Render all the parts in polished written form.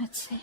Let's see.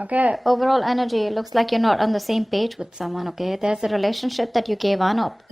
Okay, overall energy looks like you're not on the same page with someone. Okay, there's a relationship that you gave up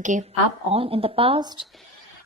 on in the past,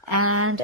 and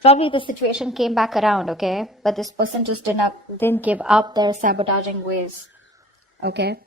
probably the situation came back around. Okay, but this person just didn't give up their sabotaging ways. Okay,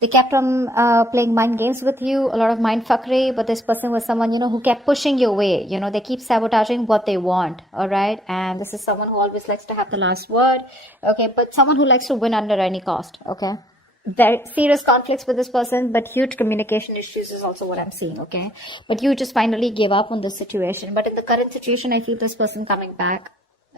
they kept on playing mind games with you, a lot of mind fuckery, but this person was someone, who kept pushing you away. They keep sabotaging what they want, all right? And this is someone who always likes to have the last word, okay? But someone who likes to win under any cost, okay? Very serious conflicts with this person, but huge communication issues is also what I'm seeing, okay? But you just finally gave up on this situation. But in the current situation, I feel this person coming back,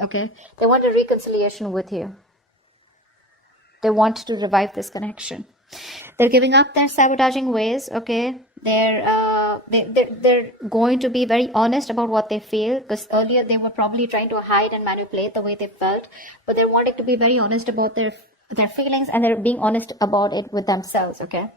okay? They want a reconciliation with you. They want to revive this connection. They're giving up their sabotaging ways, okay? They're going to be very honest about what they feel, because earlier they were probably trying to hide and manipulate the way they felt, but they're wanting to be very honest about their feelings, and they're being honest about it with themselves, okay?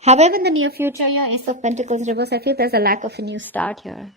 However, in the near future, your Ace of Pentacles reverse, I feel there's a lack of a new start here.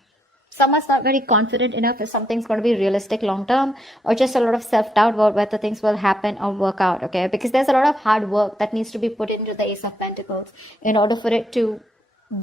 Someone's not very confident enough if something's going to be realistic long term, or just a lot of self-doubt about whether things will happen or work out, okay? Because there's a lot of hard work that needs to be put into the Ace of Pentacles in order for it to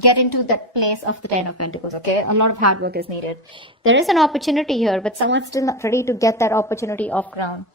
get into that place of the Ten of Pentacles, okay? A lot of hard work is needed. There is an opportunity here, but someone's still not ready to get that opportunity off ground.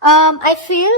I feel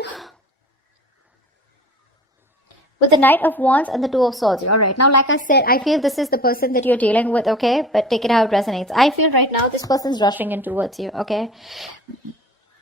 with the Knight of Wands and the Two of Swords. All right. Now, like I said, I feel this is the person that you're dealing with, okay? But take it how it resonates. I feel right now this person's rushing in towards you, okay?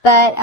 But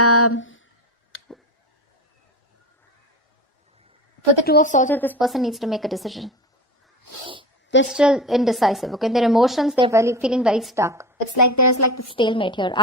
for the Two of Swords, this person needs to make a decision. They're still indecisive, okay? Their emotions, they're feeling very stuck. It's like there's like the stalemate here.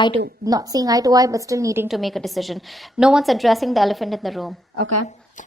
Not seeing eye to eye, but still needing to make a decision. No one's addressing the elephant in the room, okay?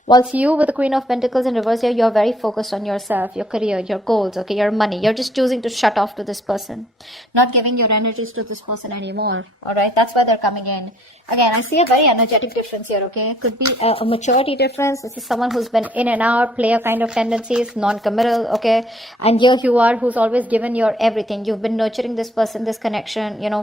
Whilst you, with the Queen of Pentacles in reverse here, you're very focused on yourself, your career, your goals, okay, your money. You're just choosing to shut off to this person, not giving your energies to this person anymore, all right? That's why they're coming in. Again, I see a very energetic difference here, okay? Could be a maturity difference. This is someone who's been in and out, player kind of tendencies, non-committal, okay? And here you are, who's always given your everything. You've been nurturing this person, this connection,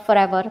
forever.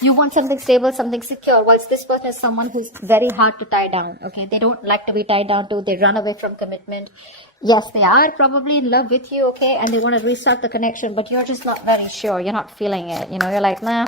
You want something stable, something secure, whilst this person is someone who's very hard to tie down, okay? They don't like to be tied down to. They run away from commitment. Yes, they are probably in love with you, okay? And they want to restart the connection, but you're just not very sure. You're not feeling it. You're like, nah,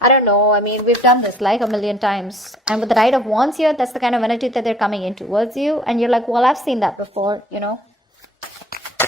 I don't know. I mean, we've done this like a million times. And with the Knight of Wands here, that's the kind of energy that they're coming in towards you. And you're like, well, I've seen that before,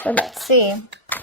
So let's see.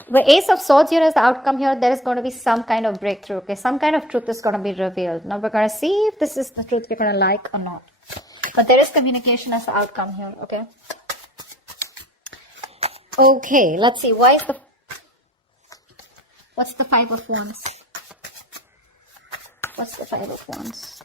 The Ace of Swords here is the outcome here. There is going to be some kind of breakthrough, okay? Some kind of truth is going to be revealed. Now we're going to see if this is the truth you're going to like or not. But there is communication as the outcome here, okay? Okay, let's see. What's the Five of Wands? What's the Five of Wands?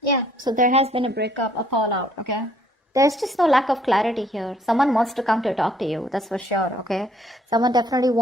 Yeah, so there has been a breakup, a fallout, okay? There's just no lack of clarity here. Someone wants to come to talk to you, that's for sure, okay? Someone definitely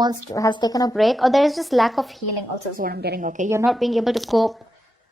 has taken a break, or there is just lack of healing also is what I'm getting, okay? You're not being able to cope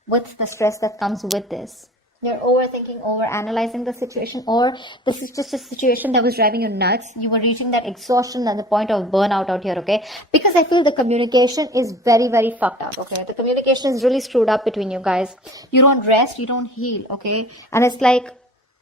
with the stress that comes with this. You're overthinking, overanalyzing the situation, or this is just a situation that was driving you nuts. You were reaching that exhaustion and the point of burnout out here, okay? Because I feel the communication is very, very fucked up, okay? The communication is really screwed up between you guys. You don't rest, you don't heal, okay? And it's like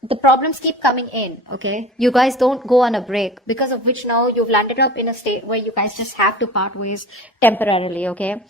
the problems keep coming in, okay? You guys don't go on a break, because of which now you've landed up in a state where you guys just have to part ways temporarily, okay?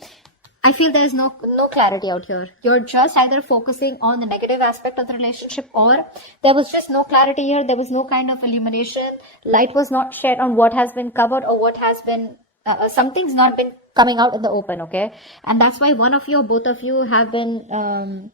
I feel there's no clarity out here. You're just either focusing on the negative aspect of the relationship, or there was just no clarity here. There was no kind of illumination. Light was not shed on what has been covered, or what has been, something's not been coming out in the open, okay? And that's why one of you or both of you have been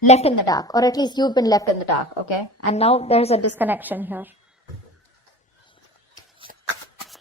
left in the dark, or at least you've been left in the dark, okay? And now there's a disconnection here.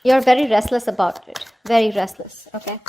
You're very restless about it. Very restless, okay?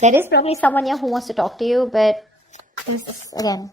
There is probably someone here who wants to talk to you, but there's this, again,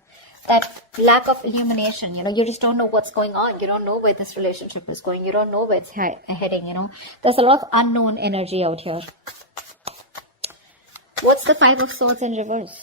that lack of illumination, you just don't know what's going on. You don't know where this relationship is going. You don't know where it's heading, There's a lot of unknown energy out here. What's the Five of Swords in reverse?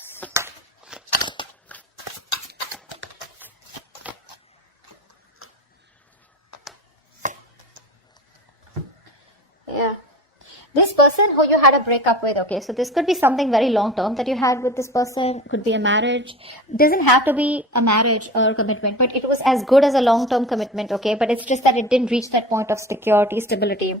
who you had a breakup with, okay, so this could be something very long term that you had with this person. Could be a marriage. Doesn't have to be a marriage or commitment, but it was as good as a long term commitment, okay, but it's just that it didn't reach that point of security, stability.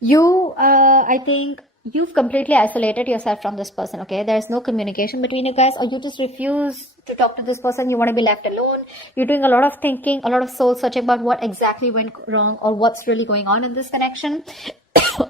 You, I think you've completely isolated yourself from this person, okay. There's no communication between you guys, or you just refuse to talk to this person. You want to be left alone. You're doing a lot of thinking, a lot of soul searching about what exactly went wrong or what's really going on in this connection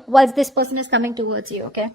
whilst this person is coming towards you, okay.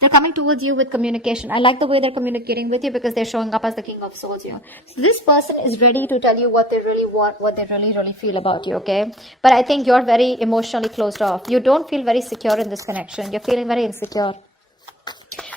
They're coming towards you with communication. I like the way they're communicating with you because they're showing up as the King of Swords here. So this person is ready to tell you what they really want, what they really feel about you, okay? But I think you're very emotionally closed off. You don't feel very secure in this connection. You're feeling very insecure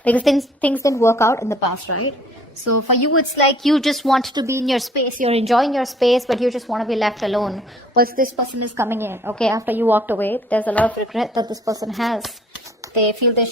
because things didn't work out in the past, right? So for you, it's like you just want to be in your space. You're enjoying your space, but you just want to be left alone. Once this person is coming in, okay, after you walked away, there's a lot of regret that this person has. They feel they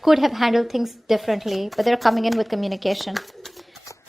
could have handled things differently, but they're coming in with communication.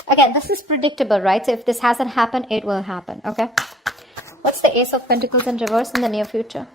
Again, this is predictable, right? So if this hasn't happened, it will happen, okay? What's the Ace of Pentacles in reverse in the near future?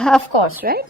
Of course, right?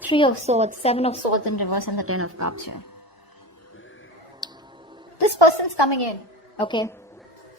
Three of Swords, Seven of Swords in reverse, and the Ten of Cups here. This person's coming in, okay?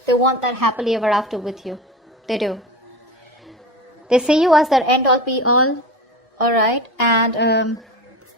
They want that happily ever after with you. They do. They see you as their end all be all, alright? And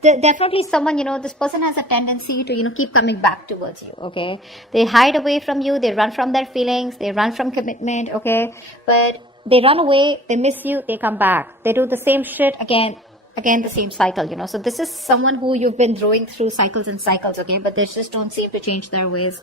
definitely someone, this person has a tendency to, keep coming back towards you, okay? They hide away from you, they run from their feelings, they run from commitment, okay? But they run away, they miss you, they come back. They do the same shit again, the same cycle, So this is someone who you've been going through cycles and cycles, okay? But they just don't seem to change their ways.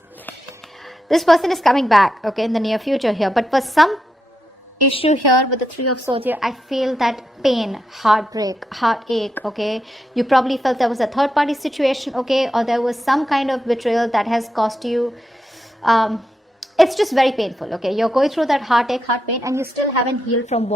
This person is coming back, okay, in the near future here. But for some issue here with the Three of Swords here, I feel that pain, heartbreak, heartache, okay? You probably felt there was a third party situation, okay? Or there was some kind of betrayal that has cost you. It's just very painful, okay? You're going through that heartache, heart pain, and you still haven't healed from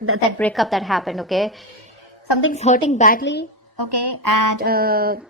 that breakup that happened, okay? Something's hurting badly, okay? And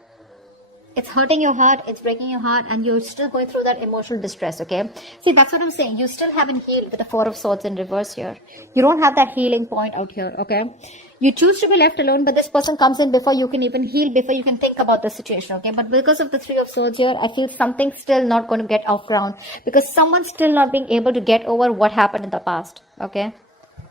it's hurting your heart, it's breaking your heart, and you're still going through that emotional distress, okay? See, that's what I'm saying. You still haven't healed with the Four of Swords in reverse here. You don't have that healing point out here, okay? You choose to be left alone, but this person comes in before you can even heal, before you can think about the situation, okay? But because of the Three of Swords here, I feel something's still not going to get off ground because someone's still not being able to get over what happened in the past, okay?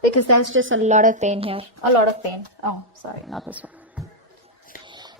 Because there's just a lot of pain here. A lot of pain. Oh, sorry, not this one.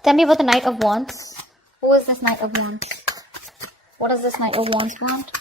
Tell me about the Knight of Wands. Who is this Knight of Wands? What does this Knight of Wands want?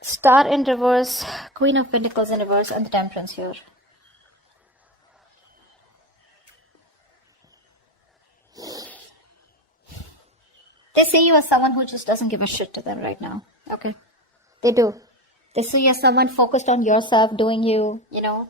Star in reverse, Queen of Pentacles in reverse, and the Temperance here. They see you as someone who just doesn't give a shit to them right now. Okay. They do. They see you as someone focused on yourself, doing you,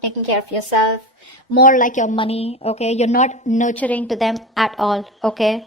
taking care of yourself. More like your money, okay? You're not nurturing to them at all, okay?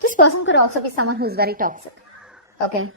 This person could also be someone who's very toxic, okay?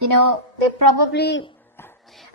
They probably...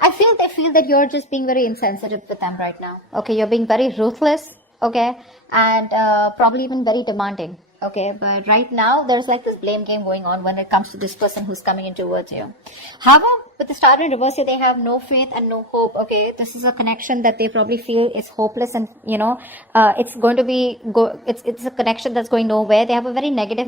I feel they feel that you're just being very insensitive with them right now. Okay, you're being very ruthless. Okay, and probably even very demanding. Okay, but right now there's like this blame game going on when it comes to this person who's coming in towards you. However, with the Star in reverse here, they have no faith and no hope. Okay, this is a connection that they probably feel is hopeless, and it's going to be it's a connection that's going nowhere. They have a very negative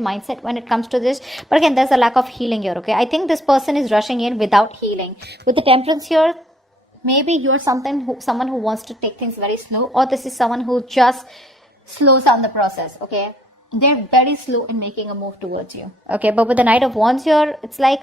mindset when it comes to this. But again, there's a lack of healing here. Okay, I think this person is rushing in without healing. With the Temperance here, maybe you're someone who wants to take things very slow, or this is someone who just slows down the process, okay? They're very slow in making a move towards you, okay? But with the Knight of Wands here, it's like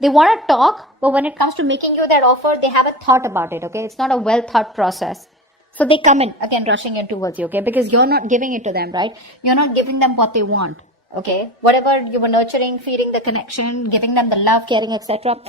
they want to talk, but when it comes to making you that offer, they haven't thought about it, okay? It's not a well thought process. So they come in, again, rushing in towards you, okay? Because you're not giving it to them, right? You're not giving them what they want, okay? Whatever you were nurturing, feeding the connection, giving them the love, caring, etc.,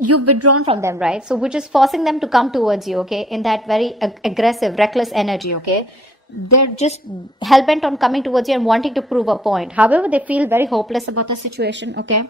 you've withdrawn from them, right? So which is forcing them to come towards you, okay, in that very aggressive, reckless energy, okay? they're just hell-bent on coming towards you and wanting to prove a point. However, they feel very hopeless about the situation, okay?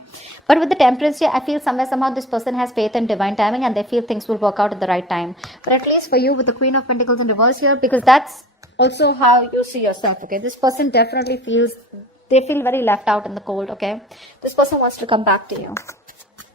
But with the temperance here, I feel somehow this person has faith in divine timing and they feel things will work out at the right time. But at least for you with the Queen of Pentacles in reverse here, because that's also how you see yourself, okay? This person definitely feels, they feel very left out in the cold, okay? This person wants to come back to you.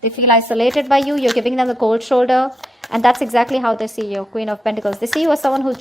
They feel isolated by you. You're giving them the cold shoulder. And that's exactly how they see you, Queen of Pentacles. They see you as someone who is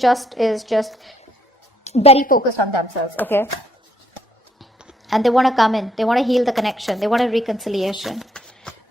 just very focused on themselves, okay? And they want to come in. They want to heal the connection. They want a reconciliation.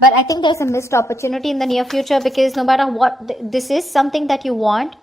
But I think there's a missed opportunity in the near future, because no matter what, this is something that you want,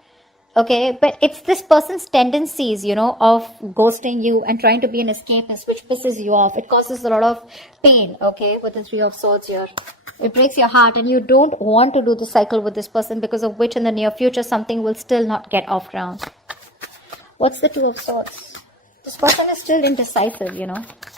okay? But it's this person's tendencies, of ghosting you and trying to be an escapist, which pisses you off. It causes a lot of pain, okay, with the Three of Swords here. It breaks your heart, and you don't want to do the cycle with this person, because of which in the near future something will still not get off ground. What's the Two of Swords? This person is still indecisive,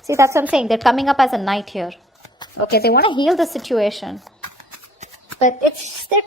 See, that's what I'm saying. They're coming up as a knight here. Okay, they want to heal the situation. But they're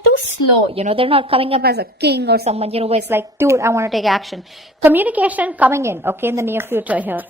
too slow, They're not coming up as a king or someone, where it's like, dude, I want to take action. Communication coming in, okay, in the near future here.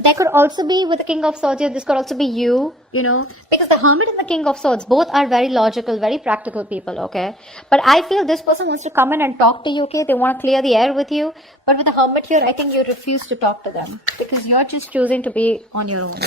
There could also be, with the King of Swords here, this could also be you, because the Hermit and the King of Swords, both are very logical, very practical people, okay? But I feel this person wants to come in and talk to you, okay? They want to clear the air with you. But with the Hermit here, I think you refuse to talk to them, because you're just choosing to be on your own.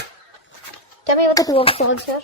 Tell me what the Two of Swords here.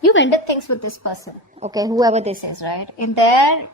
You've ended things with this person, okay, whoever this is, right? In their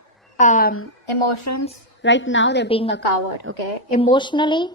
emotions, right now, they're being a coward, okay? Emotionally,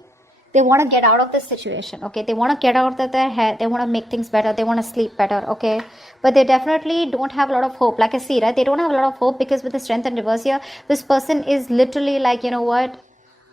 they want to get out of this situation, okay? They want to get out of their head. They want to make things better. They want to sleep better, okay? But they definitely don't have a lot of hope. Like I see, right? They don't have a lot of hope, because with the Strength and reverse here, this person is literally like, you know what?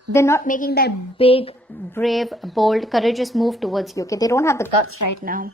They're not making that big, brave, bold, courageous move towards you, okay? They don't have the guts right now.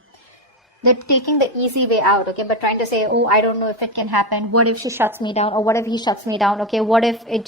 They're taking the easy way out, okay? But trying to say, oh, I don't know if it can happen. What if she shuts me down? Or what if he shuts me down? Okay, what if they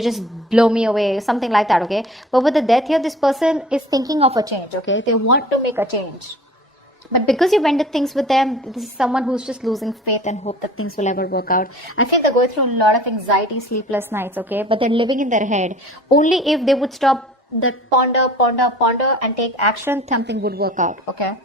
just blow me away? Something like that, okay? But with the Death here, this person is thinking of a change, okay? They want to make a change. But because you've ended things with them, this is someone who's just losing faith and hope that things will ever work out. I feel they're going through a lot of anxiety, sleepless nights, okay? But they're living in their head. Only if they would stop that ponder, and take action, something would work out, okay?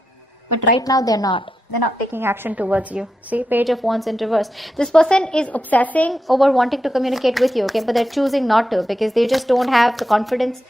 But right now, they're not. They're not taking action towards you. See, Page of Wands in reverse. This person is obsessing over wanting to communicate with you, okay? But they're choosing not to, because they just don't have the confidence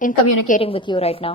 in communicating with you right now.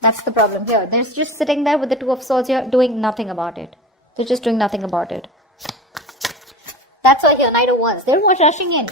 That's the problem here. They're just sitting there with the Two of Swords here, doing nothing about it. They're just doing nothing about it. That's why here, Knight of Wands, they're not rushing in.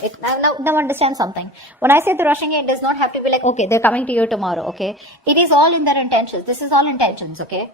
Now understand something. When I say they're rushing in, it does not have to be like, okay, they're coming to you tomorrow, okay? It is all in their intentions. This is all intentions, okay?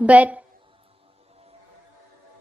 But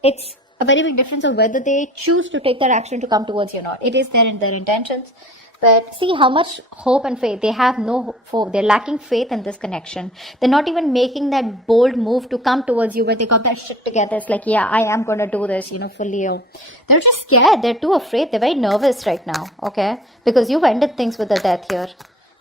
it's a very big difference of whether they choose to take that action to come towards you or not. It is there in their intentions. But see how much hope and faith. They have no hope. They're lacking faith in this connection. They're not even making that bold move to come towards you where they got that shit together. It's like, yeah, I am going to do this, for Leo. They're just scared. They're too afraid. They're very nervous right now, okay? Because you've ended things with the Death here.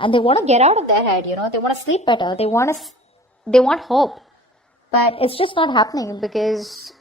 And they want to get out of their head, They want to sleep better. They want hope. But it's just not happening, because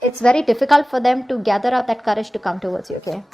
it's very difficult for them to gather up that courage to come towards you, okay?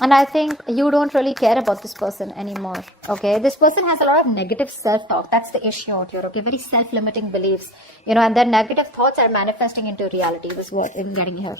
And I think you don't really care about this person anymore, okay? This person has a lot of negative self-talk. That's the issue out here, okay? Very self-limiting beliefs, and their negative thoughts are manifesting into reality. This is what I'm getting here.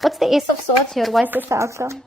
What's the Ace of Swords here? Why is this the outcome?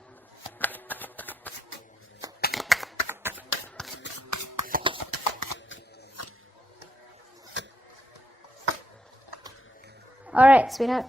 All right, sweetheart.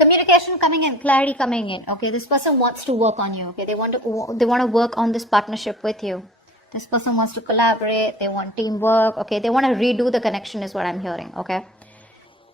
Communication coming in, clarity coming in. Okay, this person wants to work on you. Okay, they want to work on this partnership with you. This person wants to collaborate. They want teamwork. Okay, they want to redo the connection is what I'm hearing. Okay,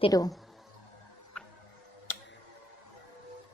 they do.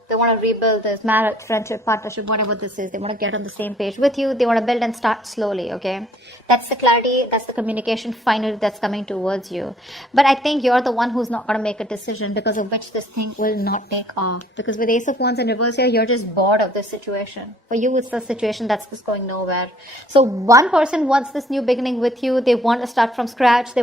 They want to rebuild this marriage, friendship, partnership, whatever this is. They want to get on the same page with you. They want to build and start slowly, okay? That's the clarity, that's the communication finally that's coming towards you. But I think you're the one who's not going to make a decision, because of which this thing will not take off. Because with Ace of Wands in reverse here, you're just bored of this situation. For you, it's the situation that's just going nowhere. So one person wants this new beginning with you. They want to start from scratch. They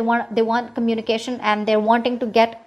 want communication, and they're wanting to get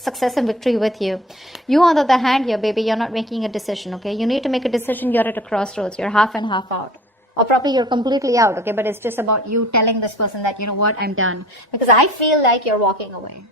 success and victory with you. You, on the other hand here, baby, you're not making a decision, okay? You need to make a decision. You're at a crossroads. You're half and half out. Or probably you're completely out, okay? But it's just about you telling this person that, you know what, I'm done. Because I feel like you're walking away.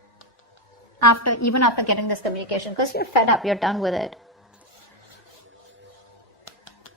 Even after getting this communication. Because you're fed up. You're done with it.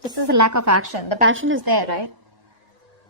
This is a lack of action. The passion is there, right?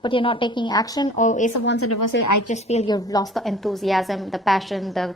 But you're not taking action. Or Ace of Wands in reverse, I just feel you've lost the enthusiasm, the passion, the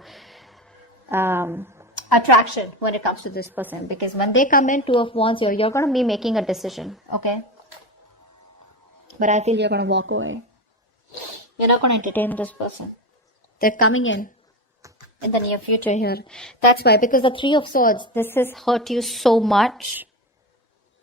attraction when it comes to this person. Because when they come in, Two of Wands, you're going to be making a decision, okay? But I feel you're going to walk away. You're not going to entertain this person. They're coming in the near future here. That's why, because the Three of Swords, this has hurt you so much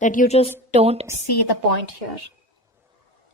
that you just don't see the point here.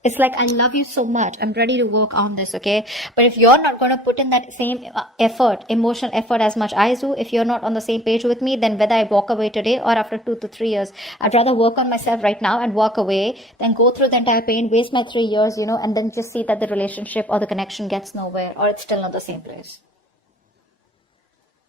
It's like, I love you so much. I'm ready to work on this, okay? But if you're not going to put in that same effort, emotional effort as much I do, if you're not on the same page with me, then whether I walk away today or after 2 to 3 years, I'd rather work on myself right now and walk away than go through the entire pain, waste my 3 years, and then just see that the relationship or the connection gets nowhere, or it's still not the same place.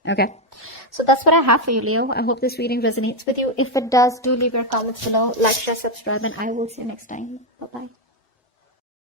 Okay, so that's what I have for you, Leo. I hope this reading resonates with you. If it does, do leave your comments below, like, share, subscribe, and I will see you next time. Bye-bye.